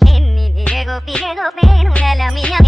Diego Figuedo ven una la mía,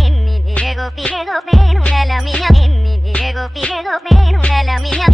Diego Figuedo ven una la mía, Diego Figuedo ven una la mía,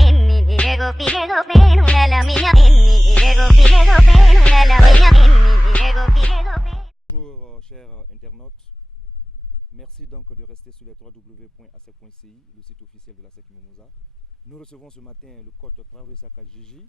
Diego Figuedo ven una la mía, Diego Figuedo ven una la mía, Diego Figuedo ven. Bonjour chers internautes, merci donc de rester sur les www.asec.ci, le site officiel de l'ASEC Mimosa. Nous recevons ce matin le coach Traoré Saka Gigi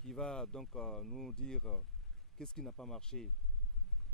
qui va donc nous dire qu'est-ce qui n'a pas marché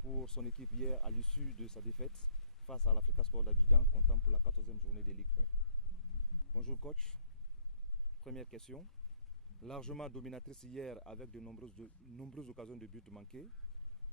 pour son équipe hier à l'issue de sa défaite face à l'Africa Sport d'Abidjan, comptant pour la 14e journée de Ligue 1. Bonjour coach, première question. Largement dominatrice hier avec de nombreuses occasions de but manquées,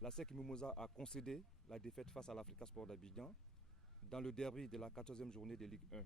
l'ASEC Mimosa a concédé la défaite face à l'Africa Sport d'Abidjan dans le derby de la 14e journée de Ligue 1.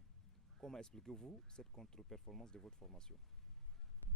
Comment expliquez-vous cette contre-performance de votre formation?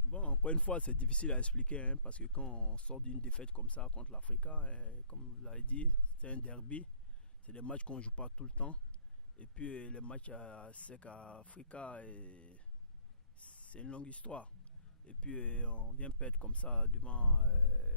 Bon, encore une fois, c'est difficile à expliquer parce que quand on sort d'une défaite comme ça contre l'Africa, comme vous l'avez dit, c'est un derby. C'est des matchs qu'on ne joue pas tout le temps. Et puis les matchs à SEC à Africa, c'est une longue histoire. Et puis on vient perdre comme ça devant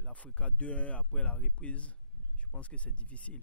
l'Africa 2-1 après la reprise. Je pense que c'est difficile.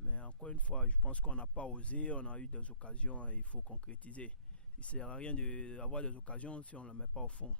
Mais encore une fois, je pense qu'on n'a pas osé, on a eu des occasions et il faut concrétiser. Il ne sert à rien d'avoir des occasions si on ne les met pas au fond.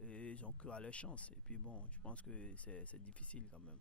Et ils ont cru à leur chance. Et puis bon, je pense que c'est difficile quand même.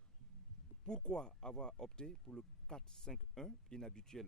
Pourquoi avoir opté pour le 4-5-1 inhabituel,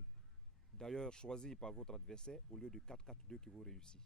d'ailleurs choisi par votre adversaire au lieu de 4-4-2 qui vous réussit?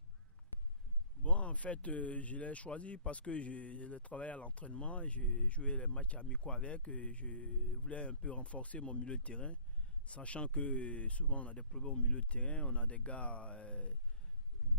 Bon, en fait, je l'ai choisi parce que je travaillé à l'entraînement, j'ai joué les matchs amicaux avec, je voulais un peu renforcer mon milieu de terrain, sachant que souvent on a des problèmes au milieu de terrain, on a des gars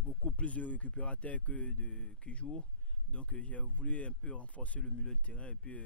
beaucoup plus de récupérateurs qui jouent. Donc j'ai voulu un peu renforcer le milieu de terrain et puis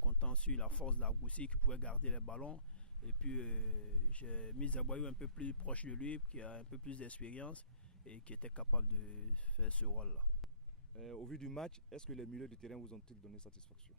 comptant sur la force d'Agoussi qui pouvait garder les ballons. Et puis j'ai mis Zagbayou un peu plus proche de lui, qui a un peu plus d'expérience et qui était capable de faire ce rôle-là. Au vu du match, est-ce que les milieux de terrain vous ont-ils donné satisfaction?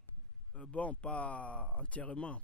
Bon, pas entièrement,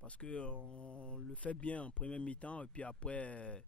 parce qu'on le fait bien en première mi-temps et puis après,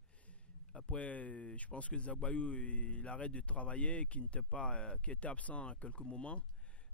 je pense que Zagbayou il arrête de travailler, qui était absent à quelques moments.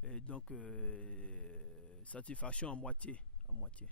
Et donc, satisfaction à moitié. D'accord.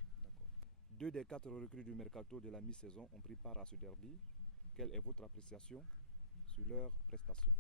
2 des 4 recrues du mercato de la mi-saison ont pris part à ce derby. Quelle est votre appréciation sur leurs prestations?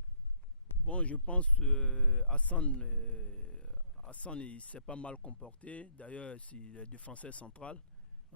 Bon, je pense Hassan il s'est pas mal comporté. D'ailleurs, il est défenseur central.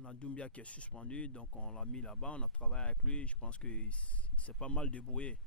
On a Doumbia qui est suspendu, donc on l'a mis là-bas, on a travaillé avec lui. Je pense qu'il s'est pas mal débrouillé.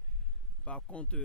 Par contre,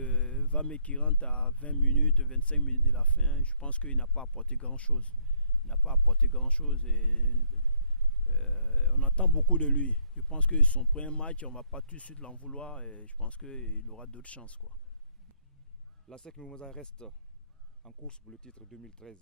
Vamé qui rentre à 20 minutes, 25 minutes de la fin, je pense qu'il n'a pas apporté grand-chose. Et on attend beaucoup de lui. Je pense que son premier match, on ne va pas tout de suite l'en vouloir et je pense qu'il aura d'autres chances. L'ASEC Mimosa reste en course pour le titre 2013.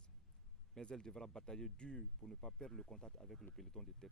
Mais elle devra batailler dur pour ne pas perdre le contact avec le peloton de tête.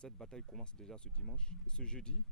Cette bataille commence déjà ce dimanche et ce jeudi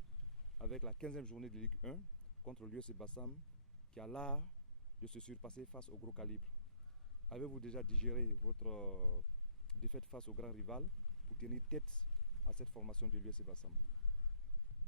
avec la 15e journée de Ligue 1 contre l'US Bassam qui a l'art de se surpasser face au gros calibre. Avez-vous déjà digéré votre défaite face au grand rival pour tenir tête à cette formation de l'US Bassam?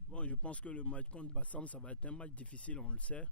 Bon, je pense que le match contre Bassam, ça va être un match difficile, on le sait.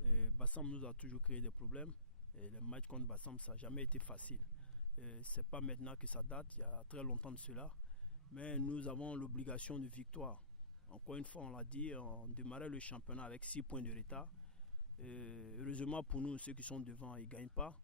Et Bassam nous a toujours créé des problèmes. Et le match contre Bassam, ça n'a jamais été facile. Ce n'est pas maintenant que ça date, il y a très longtemps de cela. Mais nous avons l'obligation de victoire. Encore une fois, on l'a dit, on démarrait le championnat avec 6 points de retard. Heureusement pour nous, ceux qui sont devant, ils ne gagnent pas.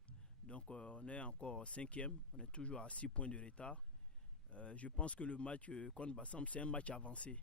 Donc on est encore 5e, on est toujours à 6 points de retard. Je pense que le match contre Bassam, c'est un match avancé.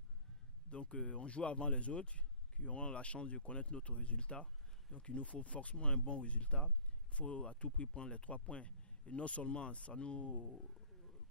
Donc on joue avant les autres qui auront la chance de connaître notre résultat. Donc il nous faut forcément un bon résultat. Il faut à tout prix prendre les 3 points. Et non seulement ça nous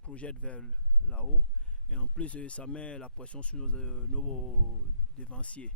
projette vers là-haut, et en plus ça met la pression sur nos dévanciers.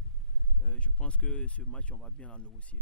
Je pense que ce match, on va bien la négocier.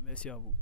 Merci à vous.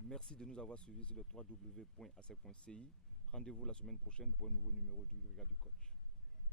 Merci de nous avoir suivis sur le www.asec.ci. Rendez-vous la semaine prochaine pour un nouveau numéro du Regard du Coach.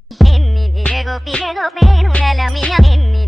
Diego Figuedo ven una la mía,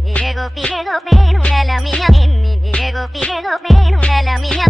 Diego Figuedo ven una la mía, Diego Figuedo ven una la mía,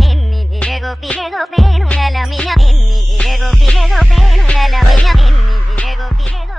Diego Figuedo ven una la mía, Diego Figuedo ven una la mía, Diego Figuedo